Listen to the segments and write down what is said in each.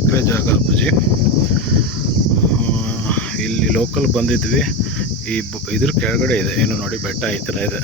ಎಕರೆ ಜಾಗ ಅಪ್ಪಾಜಿ. ಇಲ್ಲಿ ಲೋಕಲ್ ಬಂದಿದ್ವಿ. ಇದ್ರ ಕೆಳಗಡೆ ಇದೆ, ಏನು ನೋಡಿ ಬೆಟ್ಟ ಈ ಥರ ಇದೆ,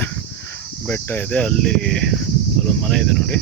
ಬೆಟ್ಟ ಇದೆ. ಅಲ್ಲೊಂದು ಮನೆ ಇದೆ ನೋಡಿ,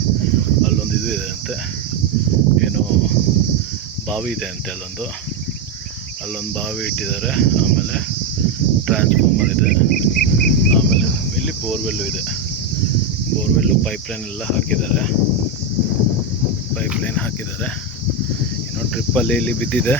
ಅಲ್ಲೊಂದು ಇದು ಇದೆ ಅಂತೆ, ಏನು ಬಾವಿ ಇದೆ ಅಂತೆ. ಅಲ್ಲೊಂದು ಬಾವಿ ಇಟ್ಟಿದ್ದಾರೆ. ಆಮೇಲೆ ಟ್ರಾನ್ಸ್ಫಾರ್ಮರ್ ಇದೆ. ಆಮೇಲೆ ಇಲ್ಲಿ ಬೋರ್ವೆಲ್ಲು ಇದೆ. ಬೋರ್ವೆಲ್ಲು ಪೈಪ್ಲೈನ್ ಎಲ್ಲ ಹಾಕಿದ್ದಾರೆ. ಏನೋ ಟ್ರಿಪ್ಪಲ್ಲಿ ಇಲ್ಲಿ ಬಿದ್ದಿದೆ.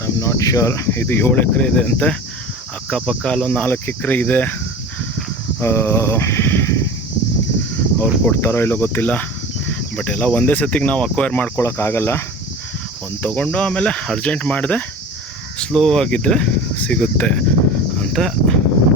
I am not sure. ಇದು 7 ಎಕರೆ ಇದೆ ಅಂತೆ. ಅಕ್ಕಪಕ್ಕ ಅಲ್ಲೊಂದು 4 ಎಕರೆ ಇದೆ. ಅವ್ರು ಕೊಡ್ತಾರೋ ಇಲ್ಲೋ ಗೊತ್ತಿಲ್ಲ. ಬಟ್ ಎಲ್ಲ ಒಂದೇ ಸತಿಗೆ ನಾವು ಅಕ್ವೈರ್ ಮಾಡ್ಕೊಳಕ್ಕಾಗಲ್ಲ. ಒಂದು ತೊಗೊಂಡು ಆಮೇಲೆ ಅರ್ಜೆಂಟ್ ಮಾಡಿದೆ ಸ್ಲೋ ಆಗಿದ್ದರೆ ಸಿಗುತ್ತೆ ಅಂತ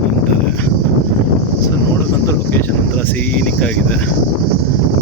ಅಂತಾರೆ. ಸೊ ನೋಡೋಕ್ಕಂತ ಲೊಕೇಶನ್ ಒಂಥರ ಸೀನಿಕ್ಕಾಗಿದೆ,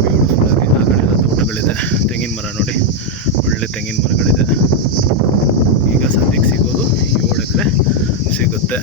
ಬ್ಯೂಟಿಫುಲ್ಲಾಗಿ. ಆ ಕಡೆ ಎಲ್ಲ ತೋಟಗಳಿದೆ, ತೆಂಗಿನ ಮರ ನೋಡಿ, ಒಳ್ಳೆ ತೆಂಗಿನ ಮರಗಳಿದೆ. ಈಗ ಸದ್ಯಕ್ಕೆ ಸಿಗೋದು 7 ಎಕರೆ ಸಿಗುತ್ತೆ.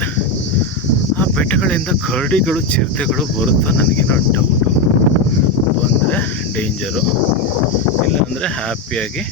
ಆ ಬೆಟ್ಟಗಳಿಂದ ಕರಡಿಗಳು, ಚಿರತೆಗಳು ಬರುತ್ತಾ ನನಗೇನೋ ಡೌಟು. ಬಂದರೆ ಡೇಂಜರು, ಇಲ್ಲಾಂದರೆ ಹ್ಯಾಪಿಯಾಗಿ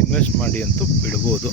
ಇನ್ವೆಸ್ಟ್ ಮಾಡಿ ಅಂತೂ ಬಿಡ್ಬೋದು.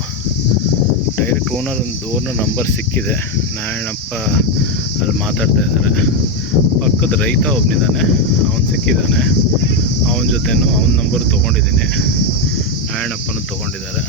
ಡೈರೆಕ್ಟ್ ಓನರ್ ನಂಬರ್ ಸಿಕ್ಕಿದೆ. ನಾರಾಯಣಪ್ಪ ಅಲ್ಲಿ ಮಾತಾಡ್ತಾ ಇದ್ದಾರೆ. ಪಕ್ಕದ ರೈತ ಒಬ್ಬನಿದ್ದಾನೆ, ಅವನು ಸಿಕ್ಕಿದ್ದಾನೆ. ಅವನ ಜೊತೆನೂ ಅವನ ನಂಬರ್ ತೊಗೊಂಡಿದ್ದೀನಿ. ನಾರಾಯಣಪ್ಪನೂ ತೊಗೊಂಡಿದ್ದಾರೆ.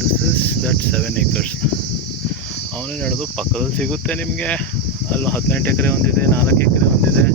This is that 7 acres. ಅವನೇ ನಡೆದು ಪಕ್ಕದಲ್ಲಿ ಸಿಗುತ್ತೆ ನಿಮಗೆ. ಅಲ್ಲಿ 18 ಎಕರೆ ಒಂದಿದೆ, 4 ಎಕರೆ ಒಂದಿದೆ.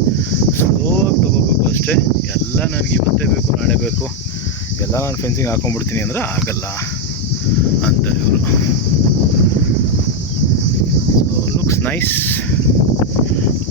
ಸ್ಲೋವಾಗಿ ತೊಗೋಬೇಕು ಅಷ್ಟೇ. ಎಲ್ಲ ನನಗೆ ಇವತ್ತೇ ಬೇಕು, ನಾಳೆ ಬೇಕು, ಎಲ್ಲ ನಾನು ಫೆನ್ಸಿಂಗ್ ಹಾಕೊಂಡ್ಬಿಡ್ತೀನಿ ಅಂದರೆ ಆಗಲ್ಲ ಅಂತಾರೆ ಇವರು. So looks nice.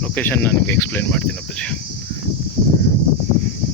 ಲೊಕೇಶನ್ ನಾನು ನಿಮಗೆ ಎಕ್ಸ್ಪ್ಲೈನ್ ಮಾಡ್ತೀನಿ ಅಪ್ಪಾಜಿ.